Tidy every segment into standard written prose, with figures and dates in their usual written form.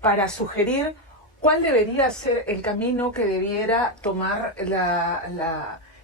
para sugerir cuál debería ser el camino que debiera tomar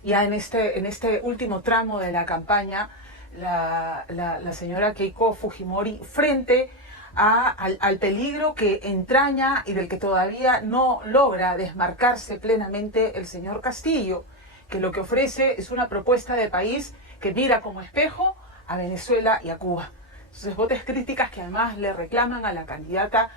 ya en este último tramo de la campaña la señora Keiko Fujimori frente al peligro que entraña y del que todavía no logra desmarcarse plenamente el señor Castillo, que lo que ofrece es una propuesta de país que mira como espejo a Venezuela y a Cuba. Entonces, voces críticas que además le reclaman a la candidata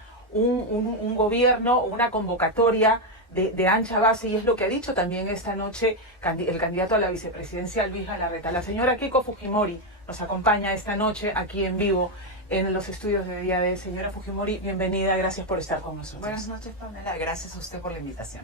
un gobierno, una convocatoria de ancha base, y es lo que ha dicho también esta noche el candidato a la vicepresidencia, Luis Galarreta. La señora Keiko Fujimori nos acompaña esta noche aquí en vivo en los estudios de Día D. Señora Fujimori, bienvenida, gracias por estar con nosotros. Buenas noches, Pamela, gracias a usted por la invitación.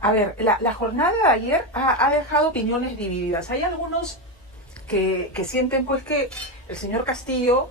A ver, la jornada de ayer ha dejado opiniones divididas. Hay algunos que sienten pues que el señor Castillo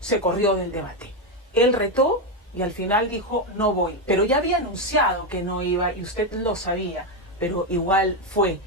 se corrió del debate. Él retó y al final dijo no voy, pero ya había anunciado que no iba y usted lo sabía, pero igual fue.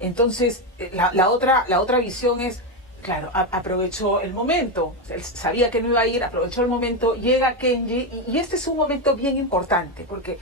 Entonces la otra visión es, claro, aprovechó el momento, él sabía que no iba a ir, aprovechó el momento, llega Kenji y este es un momento bien importante porque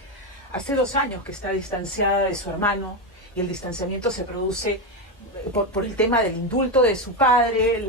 hace 2 años que está distanciada de su hermano y el distanciamiento se produce por el tema del indulto de su padre,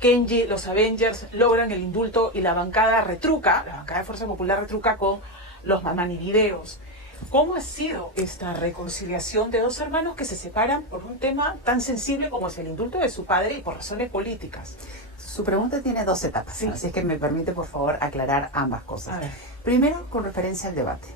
Kenji, los Avengers logran el indulto y la bancada de Fuerza Popular retruca con los mamanivideos. ¿Cómo ha sido esta reconciliación de 2 hermanos que se separan por un tema tan sensible como es el indulto de su padre y por razones políticas? Su pregunta tiene 2 etapas, sí. Así es que me permite, por favor, aclarar ambas cosas. Primero, con referencia al debate.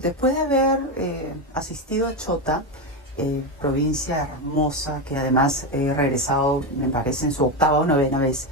Después de haber asistido a Chota, provincia hermosa, que además he regresado, me parece, en su 8ª o 9ª vez.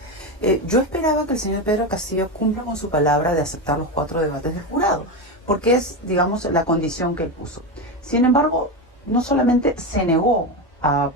Yo esperaba que el señor Pedro Castillo cumpla con su palabra de aceptar los 4 debates del jurado, porque es, digamos, la condición que él puso. Sin embargo, no solamente se negó a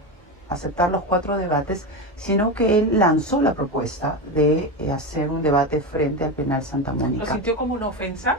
aceptar los 4 debates, sino que él lanzó la propuesta de hacer un debate frente al penal Santa Mónica. ¿Lo sintió como una ofensa?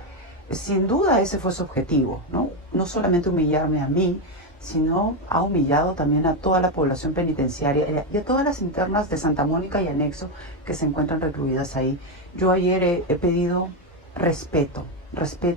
Sin duda ese fue su objetivo, ¿no? No solamente humillarme a mí, sino ha humillado también a toda la población penitenciaria y a todas las internas de Santa Mónica y anexo que se encuentran recluidas ahí. Yo ayer he pedido respeto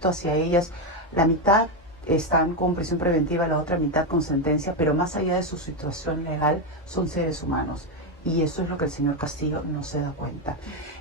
hacia ellas. La mitad están con prisión preventiva, la otra mitad con sentencia, pero más allá de su situación legal, son seres humanos. Y eso es lo que el señor Castillo no se da cuenta.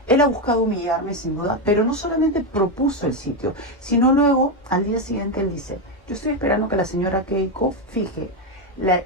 Él ha buscado humillarme, sin duda, pero no solamente propuso el sitio, sino luego, al día siguiente, él dice: yo estoy esperando que la señora Keiko fije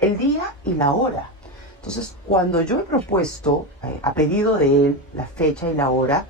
el día y la hora. Entonces, cuando yo he propuesto, a pedido de él, la fecha y la hora,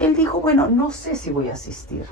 él dijo, bueno, no sé si voy a asistir.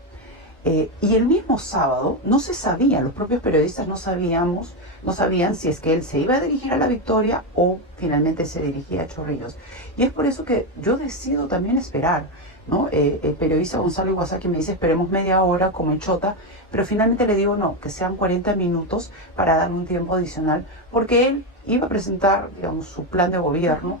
Y el mismo sábado no se sabía, los propios periodistas no sabían si es que él se iba a dirigir a La Victoria o finalmente se dirigía a Chorrillos. Y es por eso que yo decido también esperar, ¿no? El periodista Gonzalo Iwasaki me dice esperemos media hora como en Chota, pero finalmente le digo no, que sean 40 minutos para darle un tiempo adicional, porque él iba a presentar, digamos, su plan de gobierno,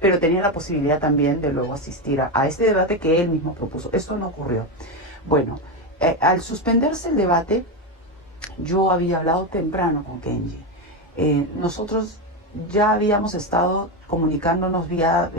pero tenía la posibilidad también de luego asistir a este debate que él mismo propuso. Esto no ocurrió. Bueno, al suspenderse el debate, yo había hablado temprano con Kenji. Nosotros ya habíamos estado comunicándonos vía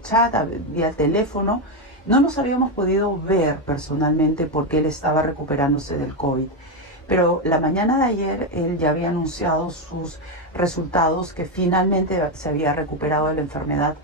chat, vía teléfono. No nos habíamos podido ver personalmente porque él estaba recuperándose del COVID. Pero la mañana de ayer él ya había anunciado sus resultados, que finalmente se había recuperado de la enfermedad,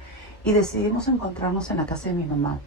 y decidimos encontrarnos en la casa de mi mamá.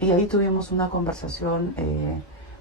Y ahí tuvimos una conversación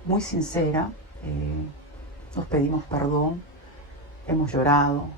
muy sincera, nos pedimos perdón, hemos llorado.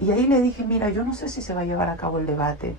Y ahí le dije, mira, yo no sé si se va a llevar a cabo el debate.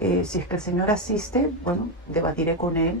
Si es que el señor asiste, bueno, debatiré con él.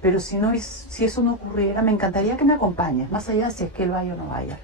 Pero si eso no ocurriera, me encantaría que me acompañes, más allá de si es que él vaya o no vaya.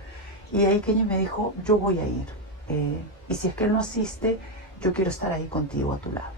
Y ahí Kenji me dijo, yo voy a ir. Y si es que él no asiste, yo quiero estar ahí contigo, a tu lado.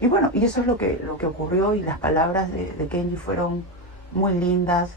Y bueno, y eso es lo que ocurrió, y las palabras de Kenji fueron muy lindas.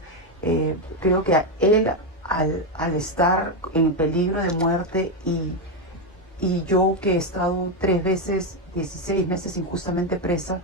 Creo que él, al estar en peligro de muerte y yo que he estado 3 veces, 16 meses injustamente presa,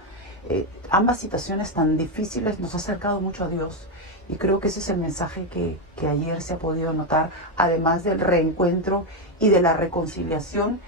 ambas situaciones tan difíciles nos ha acercado mucho a Dios. Y creo que ese es el mensaje que ayer se ha podido notar, además del reencuentro y de la reconciliación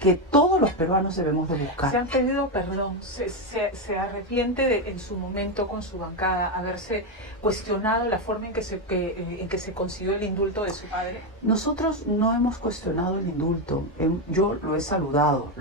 que todos los peruanos debemos de buscar. Se han pedido perdón, se arrepiente en su momento con su bancada haberse cuestionado la forma en que se consiguió el indulto de su padre. Nosotros no hemos cuestionado el indulto, yo lo he saludado.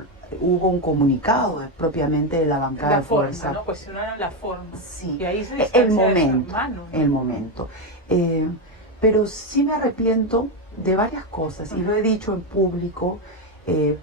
Hubo un comunicado propiamente de la bancada de Fuerza. Forma, ¿no? Cuestionaron la forma. Sí, y ahí se distancia el momento, de su hermano, ¿no? el momento. Pero sí me arrepiento de varias cosas, y lo he dicho en público.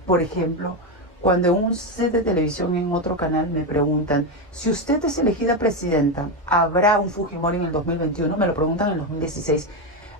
Por ejemplo, cuando en un set de televisión en otro canal me preguntan, si usted es elegida presidenta, ¿habrá un Fujimori en el 2021? Me lo preguntan en el 2016,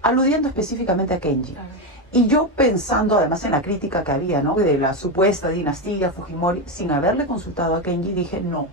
aludiendo específicamente a Kenji. Claro. Y yo pensando además en la crítica que había, ¿no?, de la supuesta dinastía Fujimori, sin haberle consultado a Kenji, dije no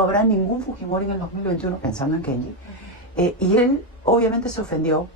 habrá ningún Fujimori en el 2021, pensando en Kenji. Y él obviamente se ofendió,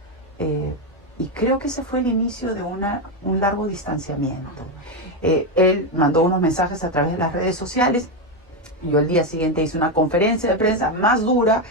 y creo que ese fue el inicio de un largo distanciamiento. Él mandó unos mensajes a través de las redes sociales, yo el día siguiente hice una conferencia de prensa más dura,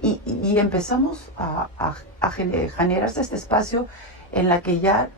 y empezamos a generarse este espacio en la que ya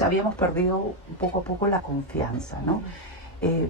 habíamos perdido poco a poco la confianza, ¿no?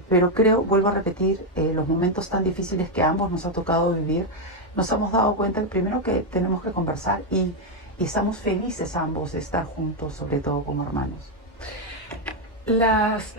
Pero creo, vuelvo a repetir, los momentos tan difíciles que a ambos nos ha tocado vivir, nos hemos dado cuenta primero que tenemos que conversar, y estamos felices ambos de estar juntos, sobre todo como hermanos. Las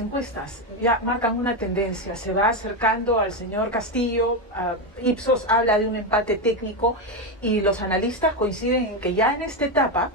encuestas ya marcan una tendencia, se va acercando al señor Castillo, Ipsos habla de un empate técnico, y los analistas coinciden en que ya en esta etapa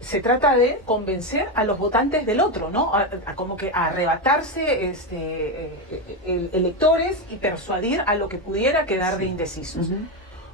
se trata de convencer a los votantes del otro, ¿no? Como que a arrebatarse electores y persuadir a lo que pudiera quedar de indecisos.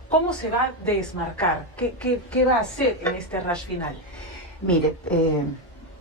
¿Cómo se va a desmarcar? ¿Qué va a hacer en este rush final? Mire,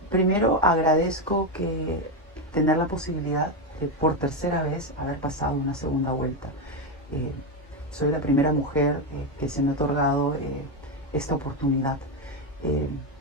primero agradezco tener la posibilidad de por tercera vez haber pasado una segunda vuelta. Soy la primera mujer que se me ha otorgado esta oportunidad.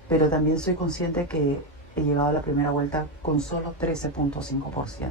Pero también soy consciente que he llegado a la primera vuelta con solo 13.5%.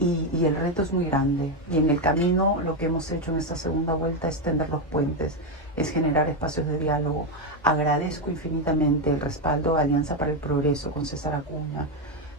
Y el reto es muy grande. Y en el camino lo que hemos hecho en esta segunda vuelta es tender los puentes, es generar espacios de diálogo. Agradezco infinitamente el respaldo de Alianza para el Progreso con César Acuña,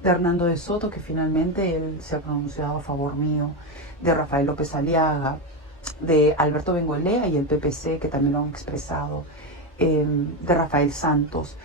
de Hernando de Soto, que finalmente él se ha pronunciado a favor mío, de Rafael López Aliaga, de Alberto Bengoelea y el PPC, que también lo han expresado, de Rafael Santos.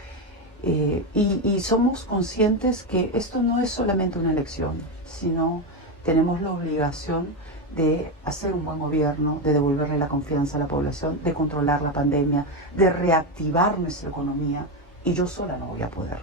Y somos conscientes que esto no es solamente una elección, sino tenemos la obligación de hacer un buen gobierno, de devolverle la confianza a la población, de controlar la pandemia, de reactivar nuestra economía, y yo sola no voy a poder.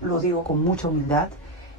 Lo digo con mucha humildad.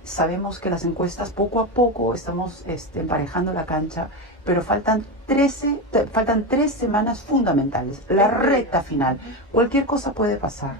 Sabemos que las encuestas poco a poco estamos emparejando la cancha, pero faltan 3 semanas fundamentales, la recta final. Cualquier cosa puede pasar.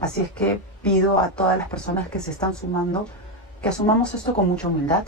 Así es que pido a todas las personas que se están sumando que asumamos esto con mucha humildad.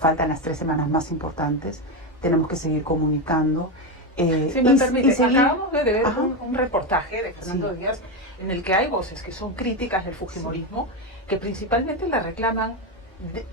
Faltan las 3 semanas más importantes, tenemos que seguir comunicando. Si me permite, acabamos de ver un reportaje de Fernando Sí. Díaz en el que hay voces que son críticas del fujimorismo, que principalmente le reclaman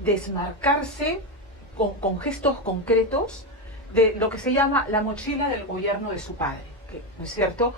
desmarcarse con gestos concretos de lo que se llama la mochila del gobierno de su padre, ¿no es cierto?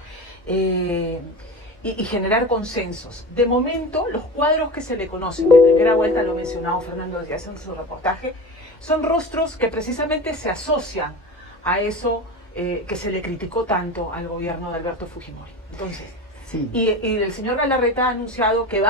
Y generar consensos. De momento, los cuadros que se le conocen, de primera vuelta lo ha mencionado Fernando Díaz en su reportaje, son rostros que precisamente se asocian a eso que se le criticó tanto al gobierno de Alberto Fujimori. Entonces, Sí. y el señor Galarreta ha anunciado que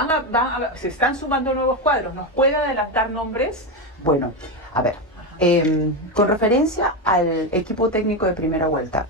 se están sumando nuevos cuadros. ¿Nos puede adelantar nombres? Bueno, a ver, con referencia al equipo técnico de primera vuelta,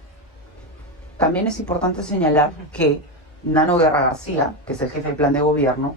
también es importante señalar que Nano Guerra García, que es el jefe del plan de gobierno,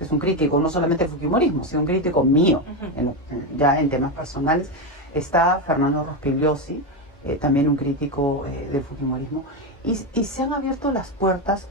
es un crítico no solamente del fujimorismo, sino un crítico mío, ya en temas personales. Está Fernando Rospigliosi, también un crítico del fujimorismo, y se han abierto las puertas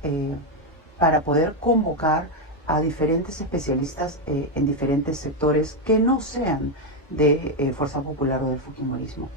para poder convocar a diferentes especialistas en diferentes sectores que no sean de Fuerza Popular o del fujimorismo.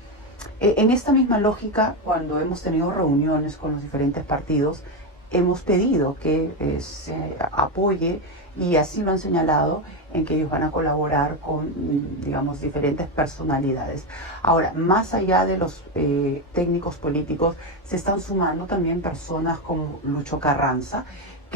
En esta misma lógica, cuando hemos tenido reuniones con los diferentes partidos, hemos pedido que se apoye, y así lo han señalado, en que ellos van a colaborar con, digamos, diferentes personalidades. Ahora, más allá de los técnicos políticos, se están sumando también personas como Lucho Carranza,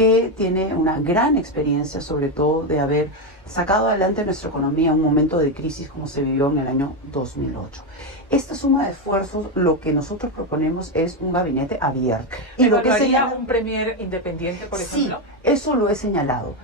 que tiene una gran experiencia, sobre todo de haber sacado adelante nuestra economía en un momento de crisis como se vivió en el año 2008. Esta suma de esfuerzos, lo que nosotros proponemos es un gabinete abierto. ¿Y lo que sería un premier independiente, por ejemplo? Sí, eso lo he señalado.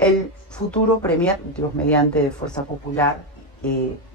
El futuro premier, Dios mediante, de Fuerza Popular,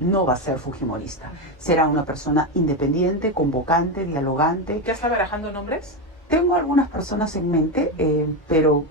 no va a ser fujimorista. Será una persona independiente, convocante, dialogante. ¿Ya está barajando nombres? Tengo algunas personas en mente, pero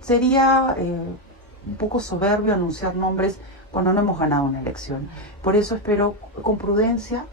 sería un poco soberbio anunciar nombres cuando no hemos ganado una elección. Por eso espero con prudencia.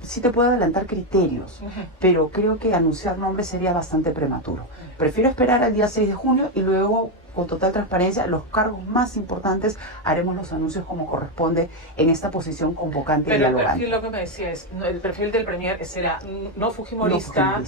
Sí te puedo adelantar criterios, pero creo que anunciar nombres sería bastante prematuro. Prefiero esperar al día 6 de junio y luego, con total transparencia, los cargos más importantes haremos los anuncios como corresponde en esta posición convocante y dialogante. Pero el perfil, lo que me decía es, el perfil del premier será no fujimorista,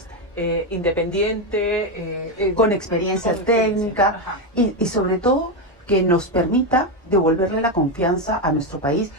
independiente, con experiencia técnica y sobre todo que nos permita devolverle la confianza a nuestro país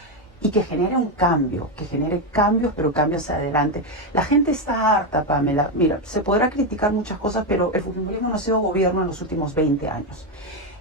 y que genere un cambio, que genere cambios, pero cambios hacia adelante. La gente está harta, Pamela. Mira, se podrá criticar muchas cosas, pero el fujimorismo no ha sido gobierno en los últimos 20 años.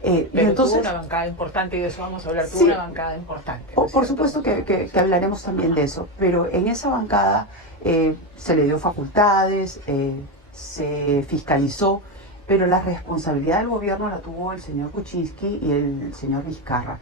Pero entonces, tuvo una bancada importante, y de eso vamos a hablar, tuvo una bancada importante. ¿No? Por supuesto que hablaremos también de eso, pero en esa bancada se le dio facultades, se fiscalizó, pero la responsabilidad del gobierno la tuvo el señor Kuczynski y el señor Vizcarra.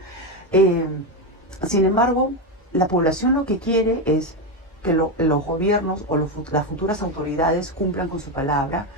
Sin embargo, la población lo que quiere es que los gobiernos o las futuras autoridades cumplan con su palabra,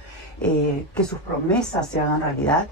que sus promesas se hagan realidad,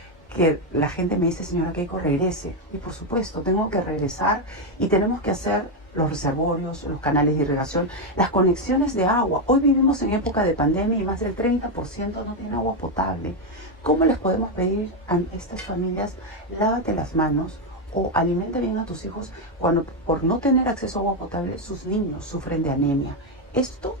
que la gente me dice, señora Keiko, regrese. Y por supuesto, tengo que regresar y tenemos que hacer los reservorios, los canales de irrigación, las conexiones de agua. Hoy vivimos en época de pandemia y más del 30% no tiene agua potable. ¿Cómo les podemos pedir a estas familias, lávate las manos o alimenta bien a tus hijos cuando por no tener acceso a agua potable sus niños sufren de anemia? Esto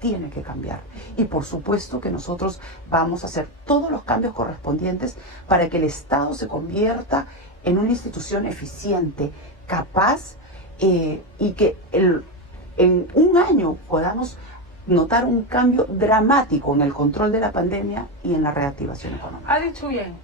tiene que cambiar y por supuesto que nosotros vamos a hacer todos los cambios correspondientes para que el Estado se convierta en una institución eficiente, capaz y que en un año podamos notar un cambio dramático en el control de la pandemia y en la reactivación económica. Ha dicho bien,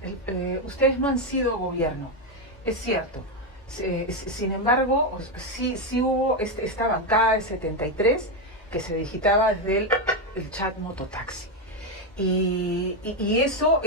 ustedes no han sido gobierno, es cierto. Sin embargo, sí hubo esta bancada de 73 que se digitaba desde el chat mototaxi. Y eso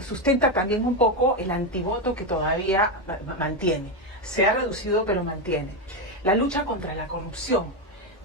sustenta también un poco el antivoto que todavía mantiene. Se ha reducido, pero mantiene. La lucha contra la corrupción,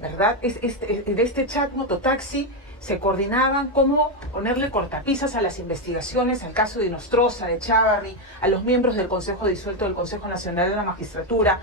¿verdad? En este chat mototaxi se coordinaban cómo ponerle cortapisas a las investigaciones, al caso de Nostroza, de Chávarri, a los miembros del Consejo Disuelto del Consejo Nacional de la Magistratura.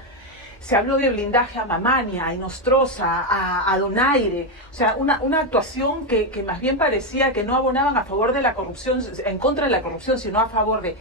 Se habló de blindaje a Mamania, a Nostroza, a Donaire. O sea, una actuación que más bien parecía que no abonaban a favor de la corrupción, en contra de la corrupción, sino a favor de...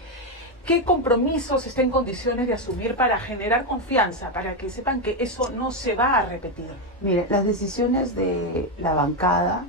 ¿Qué compromisos está en condiciones de asumir para generar confianza, para que sepan que eso no se va a repetir? Mire, las decisiones de la bancada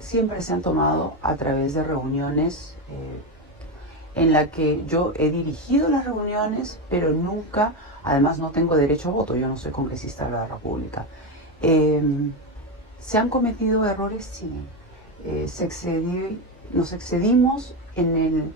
siempre se han tomado a través de reuniones en la que yo he dirigido las reuniones, pero nunca, además no tengo derecho a voto, yo no soy congresista de la República. ¿Se han cometido errores? Sí. Nos excedimos en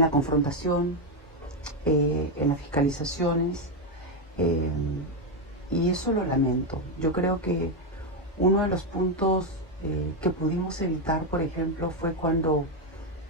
la confrontación, en las fiscalizaciones, y eso lo lamento. Yo creo que uno de los puntos que pudimos evitar, por ejemplo, fue cuando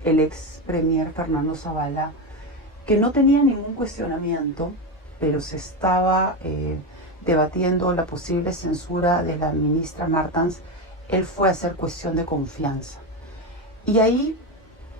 el ex premier Fernando Zavala, que no tenía ningún cuestionamiento, pero se estaba debatiendo la posible censura de la ministra Martans, él fue a hacer cuestión de confianza. Y ahí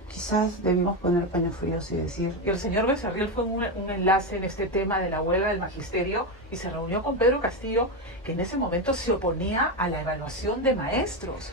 quizás debimos poner paños fríos y decir... Y el señor Becerril fue un enlace en este tema de la huelga del magisterio y se reunió con Pedro Castillo, que en ese momento se oponía a la evaluación de maestros.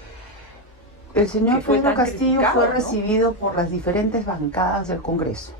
El señor Pedro Castillo fue recibido por las diferentes bancadas del Congreso,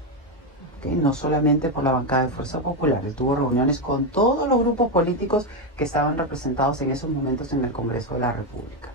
no solamente por la bancada de Fuerza Popular. Él tuvo reuniones con todos los grupos políticos que estaban representados en esos momentos en el Congreso de la República.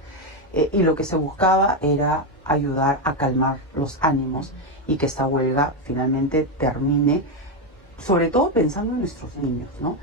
Y lo que se buscaba era ayudar a calmar los ánimos y que esta huelga finalmente termine, sobre todo pensando en nuestros niños, ¿no?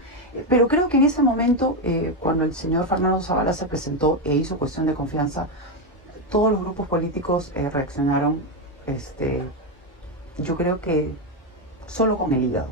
Pero creo que en ese momento, cuando el señor Fernando Zavala se presentó e hizo cuestión de confianza, todos los grupos políticos reaccionaron yo creo que solo con el hígado.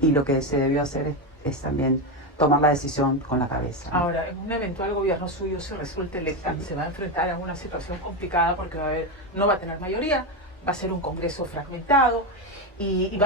Y lo que se debió hacer es también tomar la decisión con la cabeza, ¿no? Ahora, en un eventual gobierno suyo, si resulta electa, se va a enfrentar a una situación complicada porque no va a tener mayoría, va a ser un Congreso fragmentado y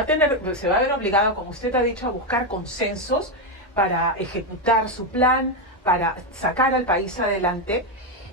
se va a ver obligado, como usted ha dicho, a buscar consensos para ejecutar su plan, para sacar al país adelante.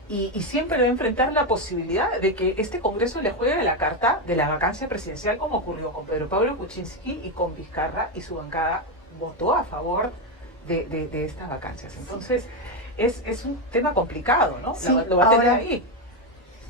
Y siempre va a enfrentar la posibilidad de que este Congreso le juegue la carta de la vacancia presidencial, como ocurrió con Pedro Pablo Kuczynski y con Vizcarra, y su bancada votó a favor de estas vacancias. Entonces, es un tema complicado, ¿no? Sí, Lo va a tener ahora, ahí.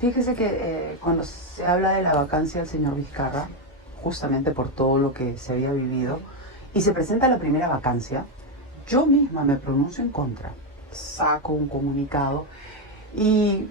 Fíjese que cuando se habla de la vacancia del señor Vizcarra, justamente por todo lo que se había vivido, y se presenta la primera vacancia, yo misma me pronuncio en contra, saco un comunicado y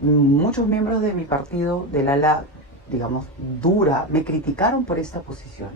muchos miembros de mi partido, del ala, digamos, dura, me criticaron por esta posición.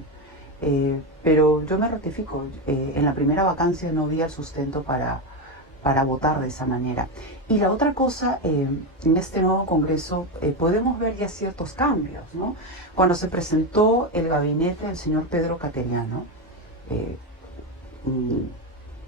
Pero yo me ratifico, en la primera vacancia no había el sustento para votar de esa manera. Y la otra cosa, en este nuevo Congreso podemos ver ya ciertos cambios, ¿no? Cuando se presentó el gabinete del señor Pedro Cateriano, un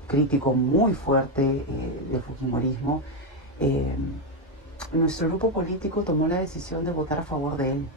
crítico muy fuerte del fujimorismo, nuestro grupo político tomó la decisión de votar a favor de él.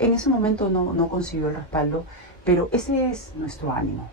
En ese momento no consiguió el respaldo, pero ese es nuestro ánimo.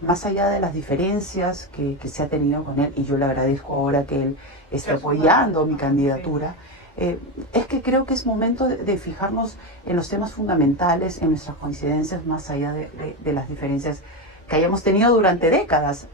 Más allá de las diferencias que se ha tenido con él, y yo le agradezco ahora que él esté apoyando mi candidatura, es que creo que es momento de fijarnos en los temas fundamentales, en nuestras coincidencias, más allá de las diferencias que hayamos tenido durante décadas.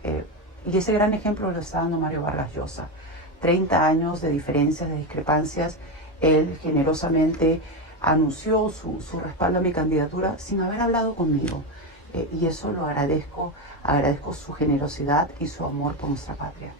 Y ese gran ejemplo lo está dando Mario Vargas Llosa. 30 años de diferencias, de discrepancias, él generosamente anunció su respaldo a mi candidatura sin haber hablado conmigo. Y eso lo agradezco su generosidad y su amor por nuestra patria.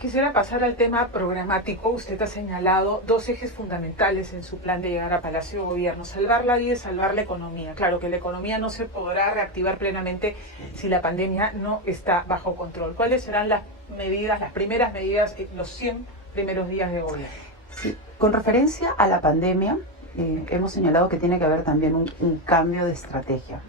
Quisiera pasar al tema programático. Usted ha señalado dos ejes fundamentales en su plan de llegar a Palacio de Gobierno: salvar la vida y salvar la economía. Claro que la economía no se podrá reactivar plenamente si la pandemia no está bajo control. ¿Cuáles serán las medidas, las primeras medidas en los 100 primeros días de gobierno? Sí, con referencia a la pandemia, hemos señalado que tiene que haber también un cambio de estrategia.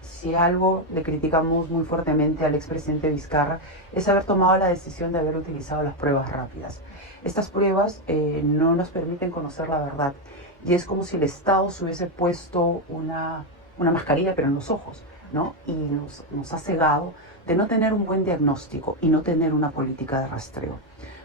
Si algo le criticamos muy fuertemente al expresidente Vizcarra es haber tomado la decisión de haber utilizado las pruebas rápidas. Estas pruebas no nos permiten conocer la verdad, y es como si el Estado se hubiese puesto una mascarilla pero en los ojos, ¿no? Y nos ha cegado de no tener un buen diagnóstico y no tener una política de rastreo.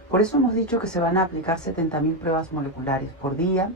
Por eso hemos dicho que se van a aplicar 70.000 pruebas moleculares por día.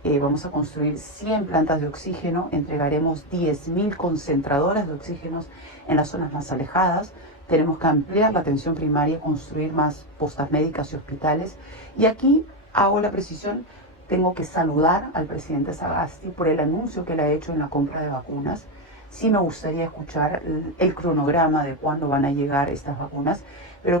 Vamos a construir 100 plantas de oxígeno, entregaremos 10.000 concentradoras de oxígenos en las zonas más alejadas. Tenemos que ampliar la atención primaria, construir más postas médicas y hospitales. Y aquí hago la precisión, tengo que saludar al presidente Sagasti por el anuncio que él ha hecho en la compra de vacunas. Sí me gustaría escuchar el cronograma de cuándo van a llegar estas vacunas, pero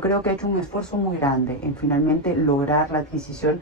creo que ha hecho un esfuerzo muy grande en finalmente lograr la adquisición.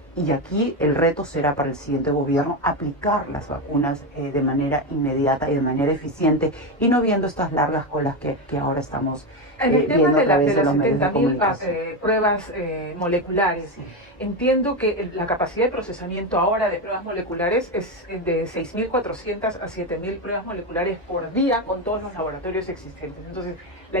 Y aquí el reto será para el siguiente gobierno aplicar las vacunas de manera inmediata y de manera eficiente, y no viendo estas largas colas que ahora estamos en el tema viendo a través de las los medios de 70.000 comunicación. pruebas moleculares, Sí. entiendo que la capacidad de procesamiento ahora de pruebas moleculares es de 6.400 a 7.000 pruebas moleculares por día con todos los laboratorios existentes. Entonces, la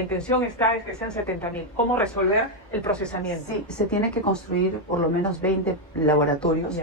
intención es que sean 70.000. ¿Cómo resolver el procesamiento? Sí, se tiene que construir por lo menos 20 laboratorios,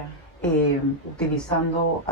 utilizando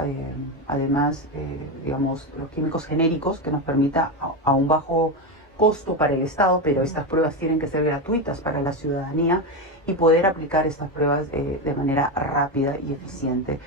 además, digamos, los químicos genéricos, que nos permita a un bajo costo para el Estado, pero estas pruebas tienen que ser gratuitas para la ciudadanía, y poder aplicar estas pruebas de manera rápida y eficiente.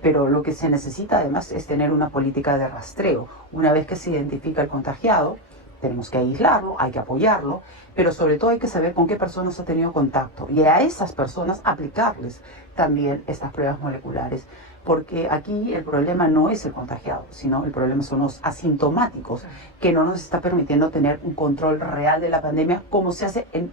Pero lo que se necesita además es tener una política de rastreo. Una vez que se identifica el contagiado, tenemos que aislarlo, hay que apoyarlo, pero sobre todo hay que saber con qué personas ha tenido contacto, y a esas personas aplicarles también estas pruebas moleculares, porque aquí el problema no es el contagiado, sino el problema son los asintomáticos, que no nos está permitiendo tener un control real de la pandemia como se hace en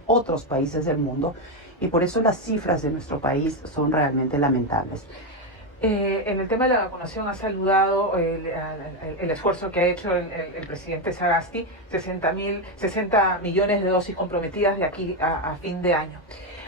otros países del mundo, y por eso las cifras de nuestro país son realmente lamentables. En el tema de la vacunación ha saludado el esfuerzo que ha hecho el presidente Sagasti, 60 millones de dosis comprometidas de aquí a fin de año.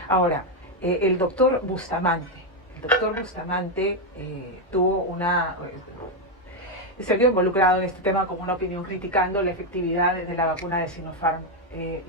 Ahora, el doctor Bustamante, el doctor Bustamante se vio involucrado en este tema con una opinión criticando la efectividad de la vacuna de Sinopharm.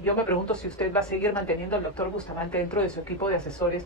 Yo me pregunto si usted va a seguir manteniendo al doctor Bustamante dentro de su equipo de asesores,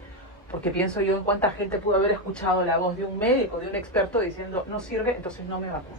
porque pienso yo en cuánta gente pudo haber escuchado la voz de un médico, de un experto diciendo no sirve, entonces no me vacuno.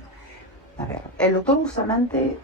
A ver, el doctor Bustamante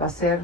va a ser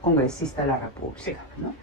congresista de la República, sí, ¿no?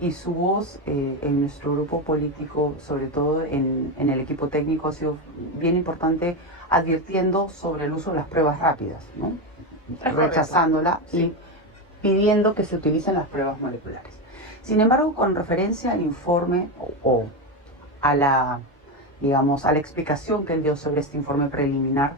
Y su voz en nuestro grupo político, sobre todo en el equipo técnico, ha sido bien importante, advirtiendo sobre el uso de las pruebas rápidas, ¿no? Rechazándola y pidiendo que se utilicen las pruebas moleculares. Sin embargo, con referencia al informe o a la, digamos, a la explicación que él dio sobre este informe preliminar,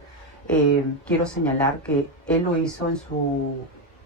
quiero señalar que él lo hizo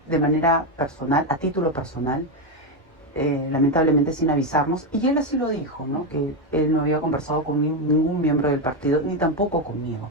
de manera personal, a título personal, lamentablemente sin avisarnos, y él así lo dijo, ¿no? Que él no había conversado con ningún miembro del partido, ni tampoco conmigo.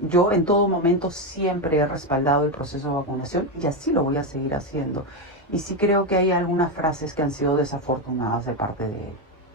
Yo en todo momento siempre he respaldado el proceso de vacunación y así lo voy a seguir haciendo. Y sí creo que hay algunas frases que han sido desafortunadas de parte de él.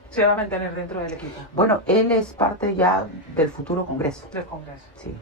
¿Se va a mantener dentro del equipo? Bueno, él es parte ya del futuro Congreso. Del Congreso. Sí.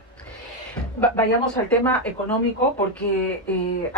Vayamos al tema económico porque,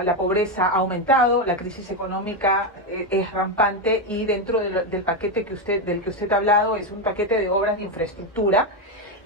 la pobreza ha aumentado, la crisis económica es rampante y dentro del paquete del que usted ha hablado es un paquete de obras de infraestructura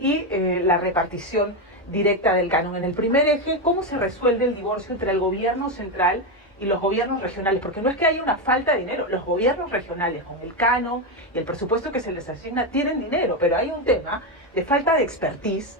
y la repartición directa del canon. En el primer eje, ¿cómo se resuelve el divorcio entre el gobierno central y los gobiernos regionales? Porque no es que haya una falta de dinero, los gobiernos regionales con el canon y el presupuesto que se les asigna tienen dinero, pero hay un tema de falta de expertise,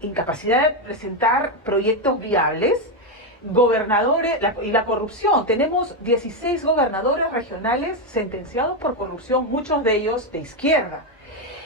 incapacidad de presentar proyectos viables, gobernadores y la corrupción. Tenemos 16 gobernadores regionales sentenciados por corrupción, muchos de ellos de izquierda.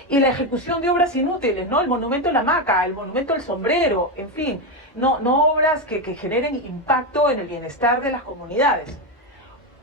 Y la ejecución de obras inútiles, ¿no? El monumento a la hamaca, el monumento al sombrero, en fin, no obras que generen impacto en el bienestar de las comunidades.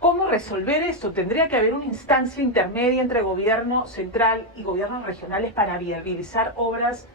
¿Cómo resolver esto? Tendría que haber una instancia intermedia entre gobierno central y gobiernos regionales para viabilizar obras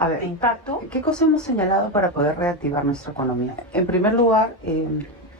de impacto. ¿Qué cosas hemos señalado para poder reactivar nuestra economía? En primer lugar,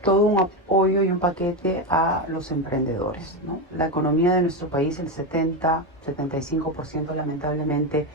todo un apoyo y un paquete a los emprendedores, ¿no? La economía de nuestro país, el 70-75% lamentablemente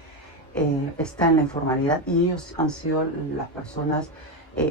está en la informalidad y ellos han sido las personas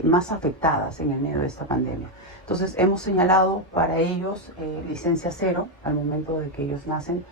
más afectadas en el medio de esta pandemia. Entonces hemos señalado para ellos licencia cero al momento de que ellos nacen,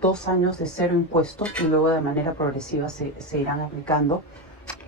2 años de cero impuestos y luego de manera progresiva se irán aplicando.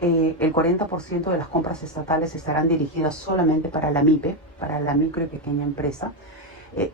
El 40% de las compras estatales estarán dirigidas solamente para la MIPE, para la micro y pequeña empresa,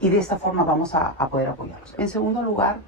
y de esta forma vamos a poder apoyarlos. En segundo lugar,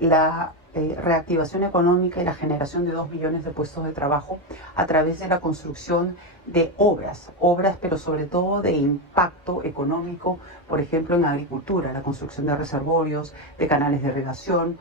la reactivación económica y la generación de 2 millones de puestos de trabajo a través de la construcción de obras, pero sobre todo de impacto económico, por ejemplo en agricultura, la construcción de reservorios, de canales de irrigación.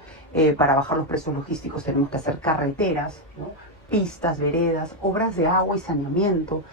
Para bajar los precios logísticos tenemos que hacer carreteras, ¿no? Pistas, veredas, obras de agua y saneamiento.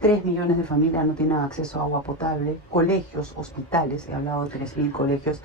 3 millones de familias no tienen acceso a agua potable, colegios, hospitales, he hablado de 3.000 colegios.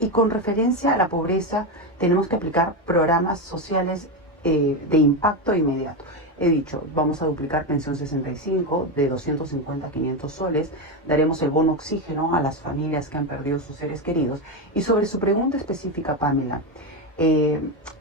Y con referencia a la pobreza, tenemos que aplicar programas sociales de impacto inmediato. He dicho, vamos a duplicar pensión 65 de 250 a 500 soles, daremos el bono oxígeno a las familias que han perdido sus seres queridos. Y sobre su pregunta específica, Pamela,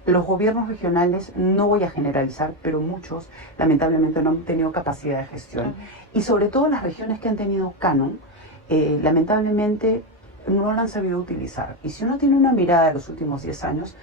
los gobiernos regionales, no voy a generalizar, pero muchos lamentablemente no han tenido capacidad de gestión. Y sobre todo las regiones que han tenido canon, lamentablemente no lo han sabido utilizar. Y si uno tiene una mirada de los últimos 10 años,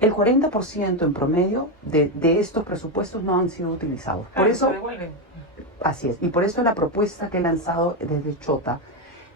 el 40% en promedio de estos presupuestos no han sido utilizados. Por eso, así es, y por eso la propuesta que he lanzado desde Chota,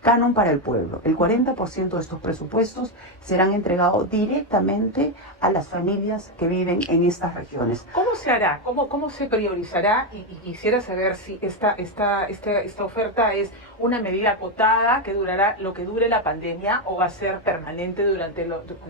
Canon para el pueblo. El 40% de estos presupuestos serán entregados directamente a las familias que viven en estas regiones. ¿Cómo se hará? ¿Cómo se priorizará? Y quisiera saber si esta oferta es una medida acotada que durará lo que dure la pandemia o va a ser permanente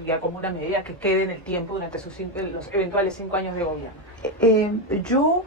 ya como una medida que quede en el tiempo durante los eventuales 5 años de gobierno. Yo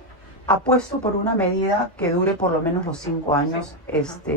apuesto por una medida que dure por lo menos los 5 años,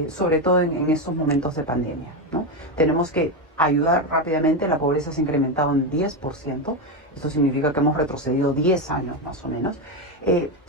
sobre todo en estos momentos de pandemia, ¿no? Tenemos que ayudar rápidamente, la pobreza se ha incrementado en 10%, esto significa que hemos retrocedido 10 años más o menos,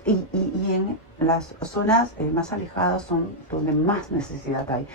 y en las zonas más alejadas son donde más necesidad hay.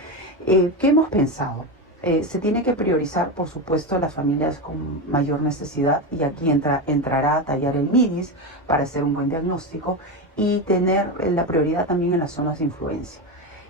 ¿Qué hemos pensado? Se tiene que priorizar, por supuesto, a las familias con mayor necesidad, y aquí entrará a tallar el MIDIS para hacer un buen diagnóstico y tener la prioridad también en las zonas de influencia.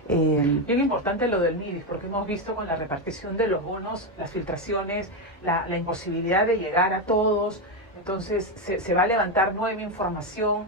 Bien importante lo del MIDIS, porque hemos visto con la repartición de los bonos, las filtraciones, la imposibilidad de llegar a todos, entonces se va a levantar nueva información.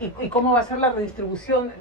¿Y cómo va a ser la redistribución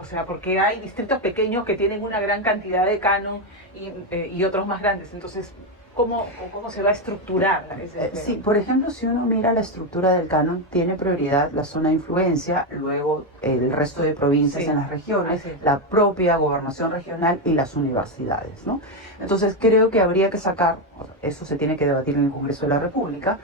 o sea, porque hay distritos pequeños que tienen una gran cantidad de canon y otros más grandes, entonces ¿cómo se va a estructurar ese sí, por ejemplo, si uno mira la estructura del canon, tiene prioridad la zona de influencia, luego el resto de provincias en las regiones, la propia gobernación regional y las universidades, ¿no? Entonces creo que habría que sacar, eso se tiene que debatir en el Congreso de la República,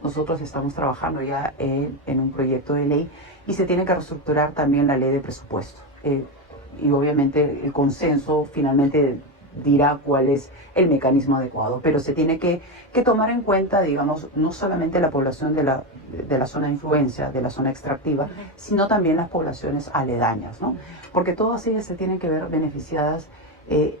nosotros estamos trabajando ya en un proyecto de ley, y se tiene que reestructurar también la ley de presupuesto. Y obviamente el consenso finalmente dirá cuál es el mecanismo adecuado, pero se tiene que tomar en cuenta, digamos, no solamente la población de la zona de influencia, de la zona extractiva, sino también las poblaciones aledañas, ¿no? Porque todas ellas se tienen que ver beneficiadas de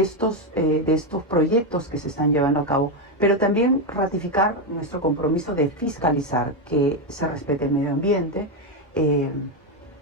estos proyectos que se están llevando a cabo, pero también ratificar nuestro compromiso de fiscalizar que se respete el medio ambiente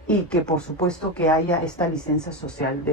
y que por supuesto que haya esta licencia social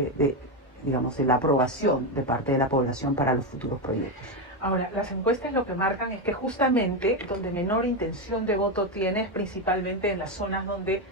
digamos, de la aprobación de parte de la población para los futuros proyectos. Ahora, las encuestas lo que marcan es que justamente donde menor intención de voto tiene es principalmente en las zonas donde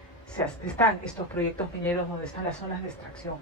están estos proyectos mineros, donde están las zonas de extracción.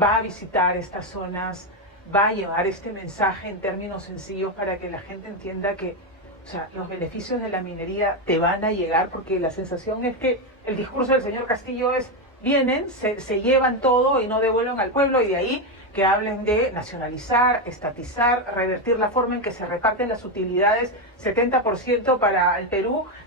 Va a visitar estas zonas, va a llevar este mensaje en términos sencillos para que la gente entienda que, o sea, los beneficios de la minería te van a llegar, porque la sensación es que el discurso del señor Castillo es: vienen, se llevan todo y no devuelven al pueblo, y de ahí que hablen de nacionalizar, estatizar, revertir la forma en que se reparten las utilidades, 70% para el Perú,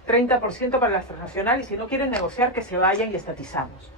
30% para las transnacionales, y si no quieren negociar, que se vayan y estatizamos.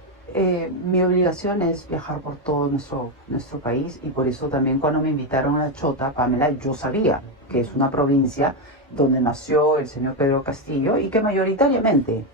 Mi obligación es viajar por todo nuestro país, y por eso también cuando me invitaron a Chota, Pamela, yo sabía que es una provincia donde nació el señor Pedro Castillo y que mayoritariamente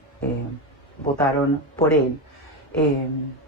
votaron por él.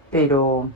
Pero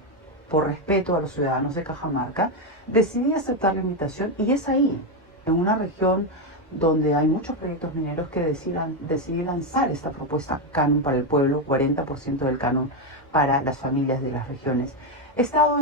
por respeto a los ciudadanos de Cajamarca, decidí aceptar la invitación, y es ahí, en una región donde hay muchos proyectos mineros, que decidí lanzar esta propuesta Canon para el pueblo, 40% del canon para las familias de las regiones. He estado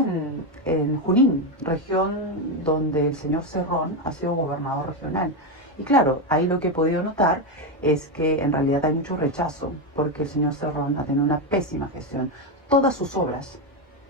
en Junín, región donde el señor Cerrón ha sido gobernador regional. Y claro, ahí lo que he podido notar es que en realidad hay mucho rechazo, porque el señor Cerrón ha tenido una pésima gestión. Todas sus obras,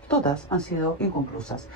todas han sido inconclusas,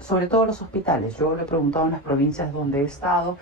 sobre todo los hospitales. Yo le he preguntado en las provincias donde he estado,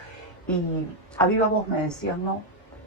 y a viva voz me decían: no,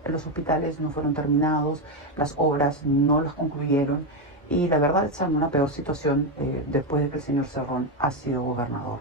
los hospitales no fueron terminados, las obras no las concluyeron, y la verdad está en una peor situación después de que el señor Cerrón ha sido gobernador.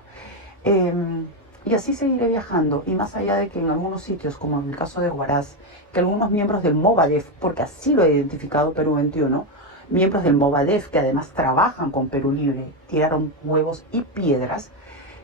Y así seguiré viajando, y más allá de que en algunos sitios, como en el caso de Huaraz, que algunos miembros del Movadef, porque así lo ha identificado Perú 21, miembros del Movadef, que además trabajan con Perú Libre, tiraron huevos y piedras,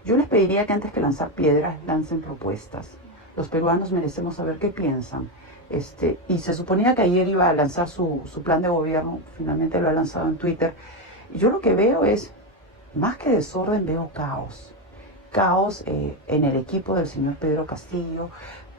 yo les pediría que antes que lanzar piedras, lancen propuestas. Los peruanos merecemos saber qué piensan. Y se suponía que ayer iba a lanzar su plan de gobierno, finalmente lo ha lanzado en Twitter. Yo lo que veo es, más que desorden, veo caos. Caos en el equipo del señor Pedro Castillo,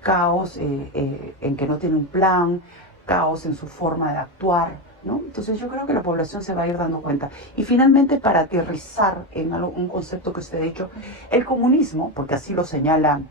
caos en que no tiene un plan, caos en su forma de actuar, ¿no? Entonces yo creo que la población se va a ir dando cuenta. Y finalmente, para aterrizar en un concepto que usted ha dicho, el comunismo, porque así lo señala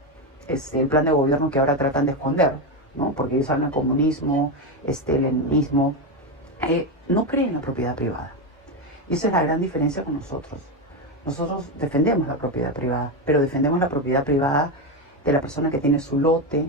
el plan de gobierno que ahora tratan de esconder, ¿no? Porque ellos hablan de comunismo, leninismo, no cree en la propiedad privada. Y esa es la gran diferencia con nosotros. Nosotros defendemos la propiedad privada, pero defendemos la propiedad privada de la persona que tiene su lote,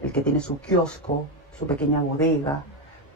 el que tiene su kiosco, su pequeña bodega.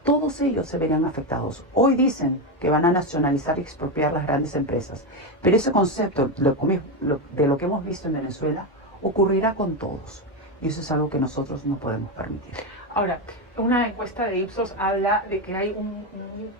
Todos ellos se verían afectados. Hoy dicen que van a nacionalizar y expropiar las grandes empresas, pero ese concepto de lo que hemos visto en Venezuela ocurrirá con todos, y eso es algo que nosotros no podemos permitir. Ahora, una encuesta de Ipsos habla de que hay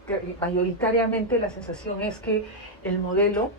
que mayoritariamente la sensación es que el modelo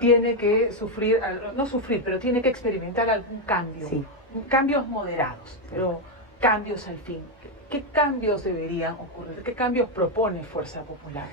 tiene que sufrir, no sufrir, pero tiene que experimentar algún cambio, sí. Cambios moderados, pero cambios al fin. ¿Qué cambios deberían ocurrir? ¿Qué cambios propone Fuerza Popular?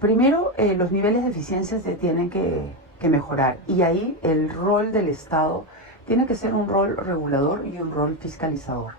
Primero, los niveles de eficiencia se tienen que que mejorar. Y ahí el rol del Estado tiene que ser un rol regulador y un rol fiscalizador.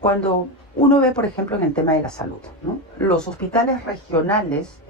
Cuando uno ve, por ejemplo, en el tema de la salud, ¿no? Los hospitales regionales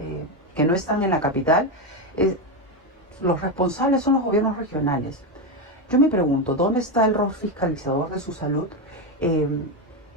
que no están en la capital, los responsables son los gobiernos regionales. Yo me pregunto, ¿dónde está el rol fiscalizador de su salud?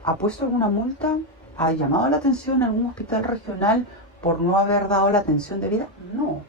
¿Ha puesto alguna multa? ¿Ha llamado la atención a algún hospital regional por no haber dado la atención debida? No.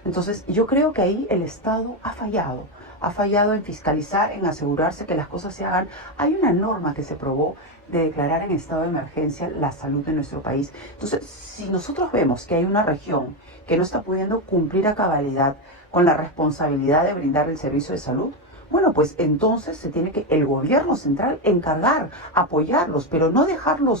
Entonces, yo creo que ahí el Estado ha fallado en fiscalizar, en asegurarse que las cosas se hagan. Hay una norma que se aprobó de declarar en estado de emergencia la salud de nuestro país. Entonces, si nosotros vemos que hay una región que no está pudiendo cumplir a cabalidad con la responsabilidad de brindar el servicio de salud, bueno, pues entonces se tiene que el gobierno central encargar, apoyarlos, pero no dejarlos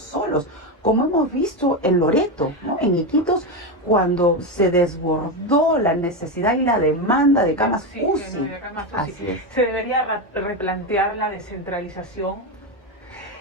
solos, como hemos visto en Loreto, ¿no? En Iquitos, cuando se desbordó la necesidad y la demanda de camas UCI. De camas UCI. Así es. ¿Se debería replantear la descentralización?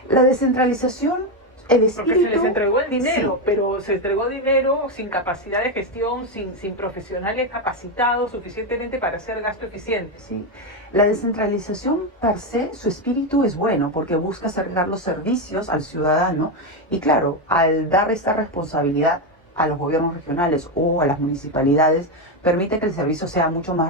La descentralización, el espíritu... Porque se les entregó el dinero, sí, pero se entregó dinero sin capacidad de gestión, sin profesionales capacitados suficientemente para hacer gasto eficiente. Sí. La descentralización per se, su espíritu es bueno porque busca acercar los servicios al ciudadano y claro, al dar esta responsabilidad a los gobiernos regionales o a las municipalidades, permite que el servicio sea mucho más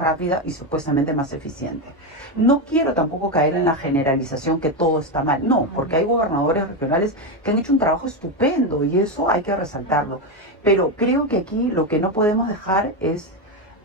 rápido y supuestamente más eficiente. No quiero tampoco caer en la generalización que todo está mal, no, porque hay gobernadores regionales que han hecho un trabajo estupendo y eso hay que resaltarlo. Pero creo que aquí lo que no podemos dejar es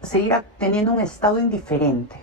seguir teniendo un estado indiferente,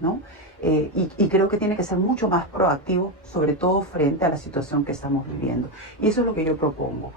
¿no? Y creo que tiene que ser mucho más proactivo, sobre todo frente a la situación que estamos viviendo. Y eso es lo que yo propongo.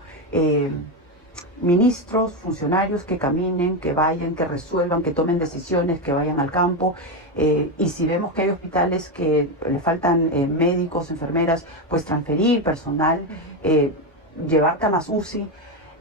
Ministros, funcionarios que caminen, que vayan, que resuelvan, que tomen decisiones, que vayan al campo. Y si vemos que hay hospitales que le faltan médicos, enfermeras, pues transferir personal, llevar camas UCI.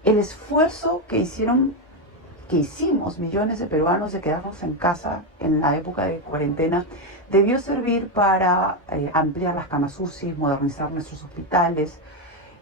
El esfuerzo que hicimos millones de peruanos de quedarnos en casa en la época de cuarentena, debió servir para ampliar las camas UCI, modernizar nuestros hospitales,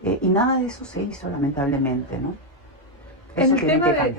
y nada de eso se hizo lamentablemente, ¿no? En el tema de,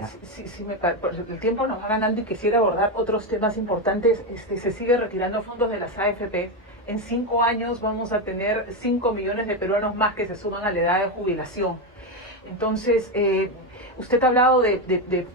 el tiempo nos va ganando y quisiera abordar otros temas importantes. Se sigue retirando fondos de las AFP. En 5 años vamos a tener 5 millones de peruanos más que se suman a la edad de jubilación. Entonces, usted ha hablado de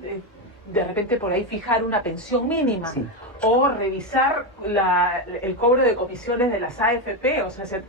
repente por ahí fijar una pensión mínima, sí, o revisar el cobro de comisiones de las AFP. O sea, se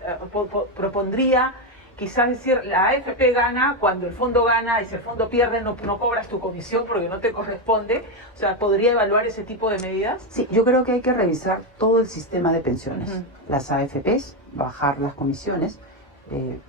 propondría quizás decir, la AFP gana cuando el fondo gana y si el fondo pierde no cobras tu comisión porque no te corresponde. O sea, ¿podría evaluar ese tipo de medidas? Sí, yo creo que hay que revisar todo el sistema de pensiones. Las AFPs, bajar las comisiones.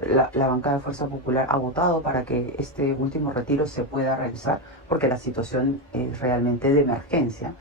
La bancada de Fuerza Popular ha votado para que este último retiro se pueda realizar porque la situación es realmente de emergencia.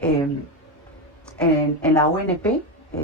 En la ONP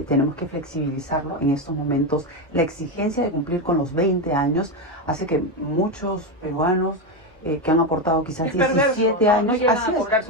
tenemos que flexibilizarlo en estos momentos. La exigencia de cumplir con los 20 años hace que muchos peruanos que han aportado quizás 17 años,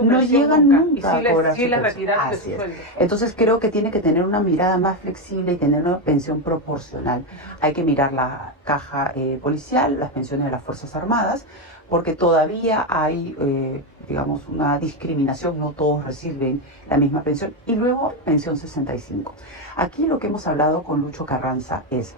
no llegan nunca a cobrar su pensión. Así es. Entonces creo que tiene que tener una mirada más flexible y tener una pensión proporcional. Hay que mirar la caja policial, las pensiones de las Fuerzas Armadas, porque todavía hay, digamos, una discriminación, no todos reciben la misma pensión. Y luego, pensión 65. Aquí lo que hemos hablado con Lucho Carranza es,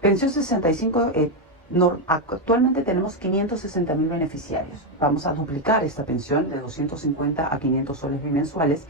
pensión 65, actualmente tenemos 560.000 beneficiarios. Vamos a duplicar esta pensión de 250 a 500 soles bimensuales.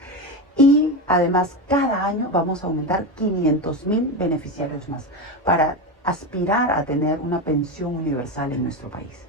Y además, cada año vamos a aumentar 500.000 beneficiarios más para aspirar a tener una pensión universal en nuestro país.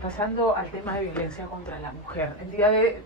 Pasando al tema de violencia contra la mujer, en día de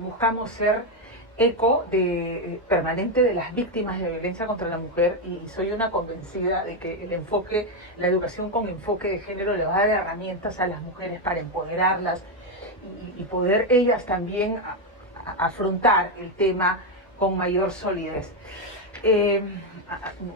buscamos ser eco permanente de las víctimas de violencia contra la mujer y soy una convencida de que la educación con enfoque de género le va a dar herramientas a las mujeres para empoderarlas y poder ellas también afrontar el tema con mayor solidez.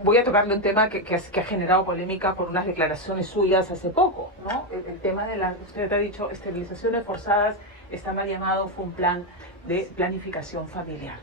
Voy a tocarle un tema que ha generado polémica por unas declaraciones suyas hace poco, ¿no? El tema de usted ha dicho, esterilizaciones forzadas, está mal llamado, fue un plan de planificación familiar.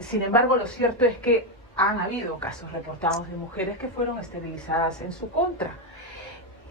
Sin embargo, lo cierto es que han habido casos reportados de mujeres que fueron esterilizadas en su contra.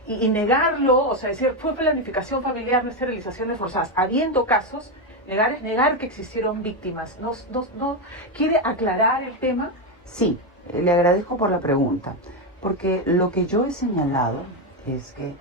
Y negarlo, o sea, decir, fue planificación familiar, no esterilizaciones forzadas, habiendo casos, Negar es negar que existieron víctimas. ¿No quiere aclarar el tema? Sí, le agradezco por la pregunta, porque lo que yo he señalado es que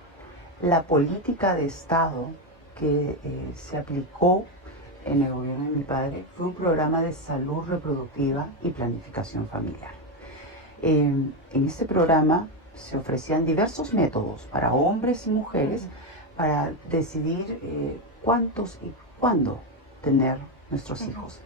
la política de Estado que se aplicó en el gobierno de mi padre fue un programa de salud reproductiva y planificación familiar. En este programa se ofrecían diversos métodos para hombres y mujeres para decidir cuántos y cuándo tener nuestros hijos.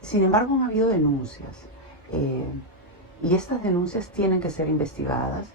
Sin embargo, han habido denuncias y estas denuncias tienen que ser investigadas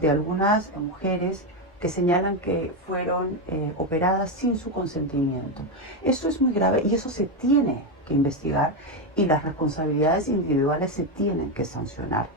de algunas mujeres que señalan que fueron operadas sin su consentimiento. Esto es muy grave y eso se tiene que investigar y las responsabilidades individuales se tienen que sancionar.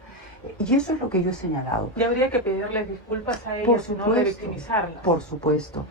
Y eso es lo que yo he señalado. Y habría que pedirles disculpas a ellas, no revictimizarlas. Por supuesto.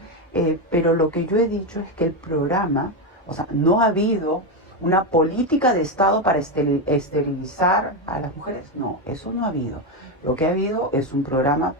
Pero lo que yo he dicho es que el programa, o sea, no ha habido una política de Estado para esterilizar a las mujeres. No, eso no ha habido. Lo que ha habido es un programa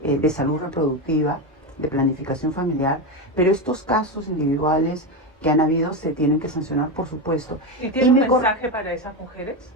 de salud reproductiva, de planificación familiar, pero estos casos individuales que han habido se tienen que sancionar, por supuesto. ¿Y tiene un mensaje para esas mujeres?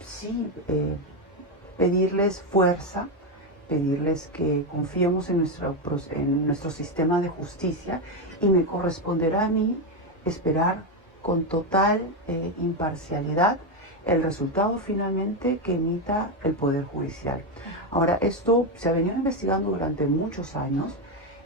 Sí, pedirles fuerza, pedirles que confiemos en nuestro sistema de justicia y me corresponderá a mí esperar con total imparcialidad el resultado finalmente que emita el Poder Judicial. Ahora, esto se ha venido investigando durante muchos años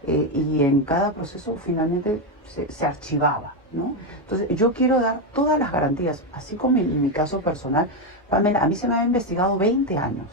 y en cada proceso finalmente se archivaba, ¿no? Entonces, yo quiero dar todas las garantías, así como en mi caso personal. Pamela, a mí se me ha investigado 20 años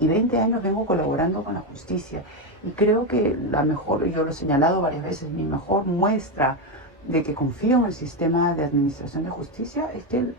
y 20 años vengo colaborando con la justicia y creo que la mejor, yo lo he señalado varias veces, mi mejor muestra de que confío en el sistema de administración de justicia es que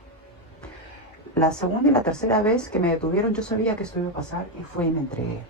la segunda y la tercera vez que me detuvieron yo sabía que esto iba a pasar y fue y me entregué,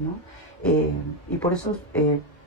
¿no? Y por eso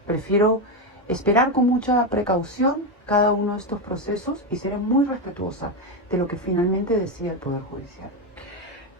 prefiero esperar con mucha precaución cada uno de estos procesos y seré muy respetuosa de lo que finalmente decida el Poder Judicial.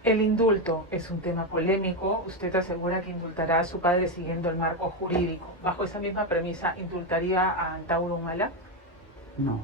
El indulto es un tema polémico. Usted asegura que indultará a su padre siguiendo el marco jurídico. Bajo esa misma premisa, ¿indultaría a Antauro Humala? No.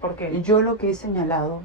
¿Por qué? Yo lo que he señalado,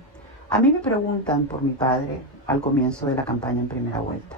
a mí me preguntan por mi padre al comienzo de la campaña en primera vuelta.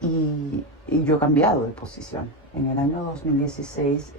Y yo he cambiado de posición. En el año 2016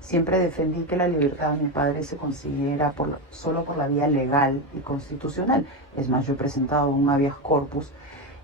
siempre defendí que la libertad de mi padre se consiguiera solo por la vía legal y constitucional. Es más, yo he presentado un habeas corpus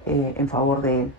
en favor de él.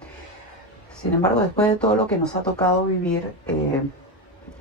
Sin embargo, después de todo lo que nos ha tocado vivir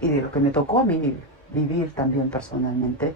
y de lo que me tocó a mí vivir también personalmente,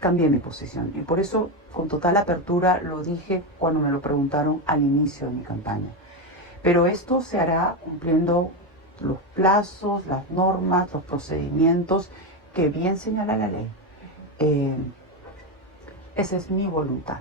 cambié mi posición. Y por eso, con total apertura, lo dije cuando me lo preguntaron al inicio de mi campaña. Pero esto se hará cumpliendo los plazos, las normas, los procedimientos que bien señala la ley. Esa es mi voluntad.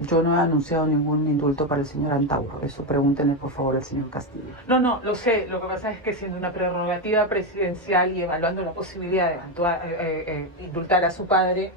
Yo no he anunciado ningún indulto para el señor Antauro. Eso pregúntenle por favor al señor Castillo. No, lo sé. Lo que pasa es que siendo una prerrogativa presidencial y evaluando la posibilidad de indultar a su padre,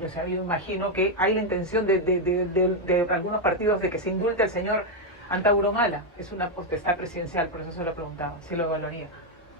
yo imagino que hay la intención de algunos partidos de que se indulte al señor Antauro Humala. Es una potestad presidencial, por eso se lo preguntaba, si lo evaluaría.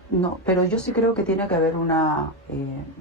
No, pero yo sí creo que tiene que haber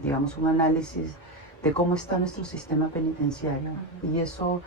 digamos, un análisis de cómo está nuestro sistema penitenciario y eso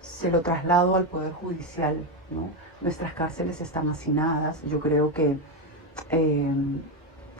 se lo traslado al Poder Judicial, ¿no? Nuestras cárceles están hacinadas. Yo creo que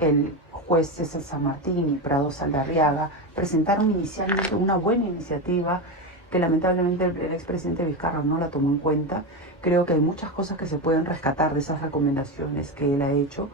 el juez César San Martín y Prado Saldarriaga presentaron inicialmente una buena iniciativa que lamentablemente el expresidente Vizcarra no la tomó en cuenta. Creo que hay muchas cosas que se pueden rescatar de esas recomendaciones que él ha hecho.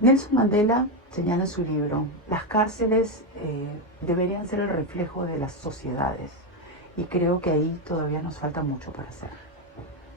Nelson Mandela señala en su libro, las cárceles deberían ser el reflejo de las sociedades y creo que ahí todavía nos falta mucho por hacer.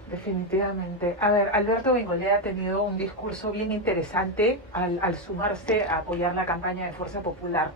Definitivamente. A ver, Alberto Bengolea ha tenido un discurso bien interesante al sumarse a apoyar la campaña de Fuerza Popular.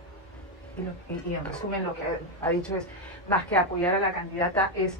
Y en resumen lo que ha dicho es, más que apoyar a la candidata, es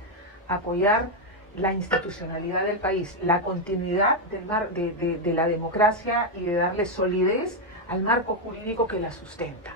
apoyar la institucionalidad del país, la continuidad de la democracia y de darle solidez al marco jurídico que la sustenta.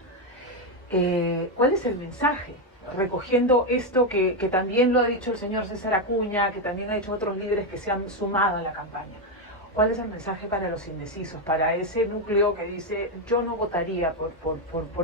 ¿Cuál es el mensaje? Recogiendo esto que también lo ha dicho el señor César Acuña, que también ha dicho otros líderes que se han sumado a la campaña. ¿Cuál es el mensaje para los indecisos, para ese núcleo que dice yo no votaría por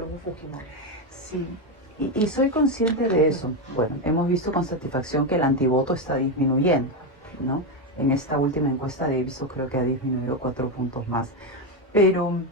un Fujimori? Sí, y soy consciente de eso. Bueno, hemos visto con satisfacción que el antivoto está disminuyendo, ¿no? En esta última encuesta de Ipsos creo que ha disminuido 4 puntos más. Pero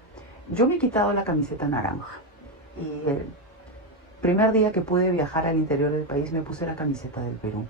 yo me he quitado la camiseta naranja y el primer día que pude viajar al interior del país me puse la camiseta del Perú.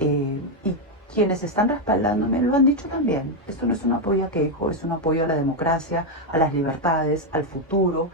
Y quienes están respaldándome lo han dicho también. Esto no es un apoyo a Keiko, es un apoyo a la democracia, a las libertades, al futuro,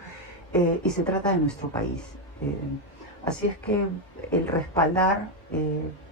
y se trata de nuestro país. Así es que el respaldar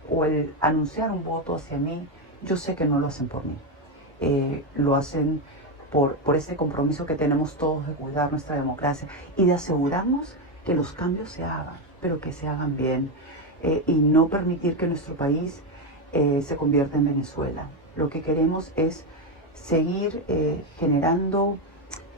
o el anunciar un voto hacia mí, yo sé que no lo hacen por mí. Lo hacen por ese compromiso que tenemos todos de cuidar nuestra democracia y de asegurarnos que los cambios se hagan, pero que se hagan bien, y no permitir que nuestro país se convierta en Venezuela. Lo que queremos es seguir generando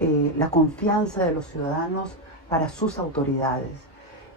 la confianza de los ciudadanos para sus autoridades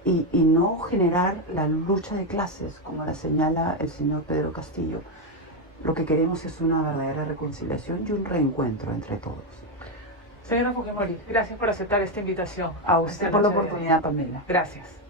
y no generar la lucha de clases, como la señala el señor Pedro Castillo. Lo que queremos es una verdadera reconciliación y un reencuentro entre todos. Señora Fujimori, gracias por aceptar esta invitación. A usted por la oportunidad, Pamela. Gracias.